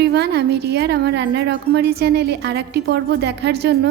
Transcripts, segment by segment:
Everyone, আমি রিয়ার আমার রান্নার রকমারি চ্যানেলে আরেকটি পর্ব দেখার জন্য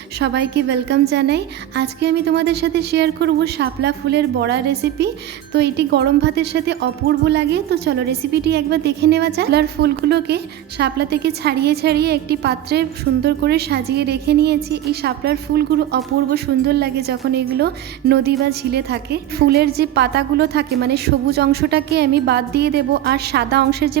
সবাইকে ওয়েলকাম জানাই। আজকে আমি তোমাদের সাথে শেয়ার করব শাপলা ফুলের বড়া রেসিপি। তো এটি গরম ভাতের সাথে অপূর্ব লাগে। তো চলো রেসিপিটি একবার দেখে নেওয়া যাক। শাপলার ফুলগুলোকে শাপলা থেকে ছাড়িয়ে ছাড়িয়ে একটি পাত্রে সুন্দর করে সাজিয়ে রেখে নিয়েছি। এই শাপলার ফুলগুলো অপূর্ব সুন্দর লাগে যখন এগুলো নদী বা ঝিলে থাকে। ফুলের যে পাতাগুলো থাকে মানে সবুজ অংশটাকে আমি বাদ দিয়ে দেব, আর সাদা অংশের যে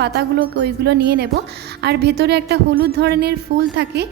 পাতাগুলোকে ওইগুলো নিয়ে নেব। আর ভেতরে একটা হলুদ ধরনের ফুল থাকে,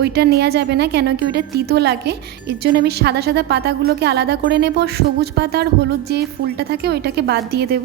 ওইটা নেওয়া যাবে না, কেন কি ওইটা তিতো লাগে। এর জন্য আমি সাদা সাদা পাতাগুলোকে আলাদা করে নেব, সবুজ পাতা আর হলুদ যে ফুলটা থাকে ওইটাকে বাদ দিয়ে দেব।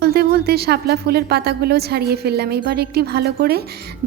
বলতে বলতে শাপলা ফুলের পাতাগুলো ছাড়িয়ে ফেললাম। এবার একটি ভালো করে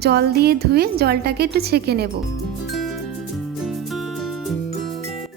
জল দিয়ে ধুয়ে জলটাকে একটু ছেঁকে নেব।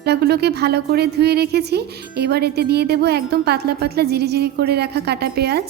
শাপলাগুলোকে ভালো করে ধুয়ে রেখেছি। এবার এতে দিয়ে দেব একদম পাতলা পাতলা জিরি জিরি করে রাখা কাটা পেঁয়াজ।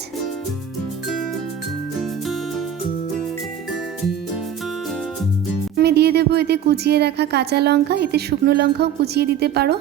আমি দিয়ে দেবো এতে কুচিয়ে রাখা কাঁচা লঙ্কা। এতে শুকনো লঙ্কাও কুচিয়ে দিতে পারো,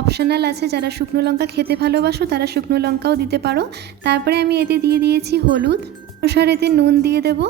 অপশনাল আছে। যারা শুকনো লঙ্কা খেতে ভালোবাসো তারা শুকনো লঙ্কাও দিতে পারো। তারপরে আমি এতে দিয়ে দিয়েছি হলুদ, অনুসার এতে নুন দিয়ে দেবো।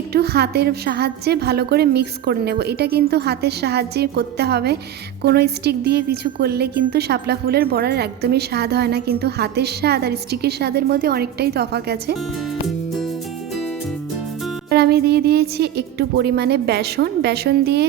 একটু হাতের সাহায্যে ভালো করে মিক্স করে নেব। এটা কিন্তু হাতের সাহায্যে করতে হবে, কোনো স্টিক দিয়ে কিছু করলে কিন্তু শাপলা ফুলের বড়ার একদমই স্বাদ হয় না। কিন্তু হাতের স্বাদ আর স্টিকের স্বাদের মধ্যে অনেকটাই তফাৎ আছে। আমি দিয়ে দিয়েছি একটু পরিমাণে বেসন দিয়ে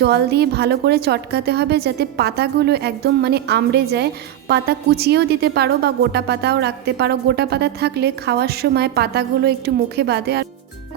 জল দিয়ে ভালো করে চটকাতে হবে যাতে পাতাগুলো একদম মানে আমড়ে যায়। পাতা কুচিয়েও দিতে পারো বা গোটা পাতাও রাখতে পারো। গোটা পাতা থাকলে খাওয়ার সময় পাতাগুলো একটু মুখে বাঁধে, আর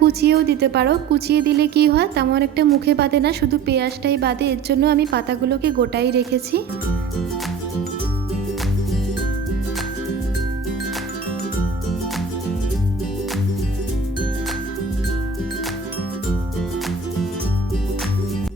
কুচিয়েও দিতে পারো। কুচিয়ে দিলে কি হয়, তেমন একটা মুখে বাঁধে না, শুধু পেঁয়াজটাই বাঁধে। এর জন্য আমি পাতাগুলোকে গোটাই রেখেছি।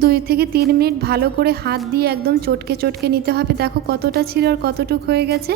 দুই থেকে 3 মিনিট ভালো করে হাত দিয়ে একদম চটকে চটকে নিতে হবে। দেখো কতটা ছিল আর কতটুক হয়ে গেছে।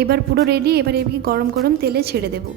এবার পুরো রেডি। এবার এদিকে গরম গরম তেলে ছেড়ে দেবো।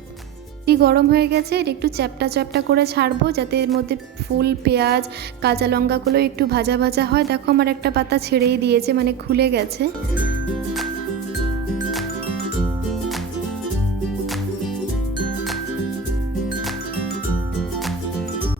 গরম হয়ে গেছে, এর একটু চ্যাপটা চ্যাপটা করে ছাড়বো যাতে এর মধ্যে ফুল পেঁয়াজ কাঁচা লঙ্কাগুলো একটু ভাজা ভাজা হয়। দেখো আমার একটা পাতা ছেড়েই দিয়েছে, মানে খুলে গেছে।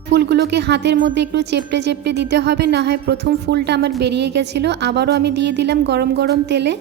ফুলগুলোকে হাতের মধ্যে একটু চেপটে চেপটে দিতে হবে, না হয় প্রথম ফুলটা আমার বেরিয়ে গেছিলো। আবারও আমি দিয়ে দিলাম গরম গরম তেলে।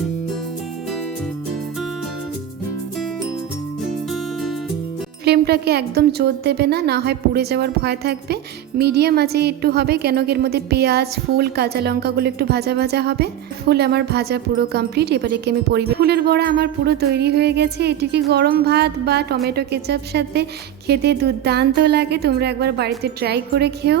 ফ্লেমটাকে একদম জোর দেবে না, না হয় পুড়ে যাওয়ার ভয় থাকবে। মিডিয়াম আঁচে একটু হবে, কেন এর মধ্যে পেঁয়াজ ফুল কাঁচা লঙ্কাগুলো একটু ভাজা ভাজা হবে। ফুল আমার ভাজা পুরো কমপ্লিট। এবার একে আমি পরিবেশন। ফুলের বড়া আমার পুরো তৈরি হয়ে গেছে। এটিকে গরম ভাত বা টমেটো কেচাপ সাথে খেতে দুর্দান্ত লাগে। তোমরা একবার বাড়িতে ট্রাই করে খেও।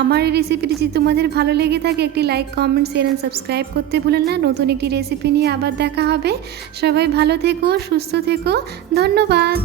আমার এই রেসিপিটি যদি তোমাদের ভালো লেগে থাকে একটি like comment share and subscribe করতে ভুলেন না। নতুন একটি রেসিপি নিয়ে আবার দেখা হবে। সবাই ভালো থেকো, সুস্থ থেকো, ধন্যবাদ।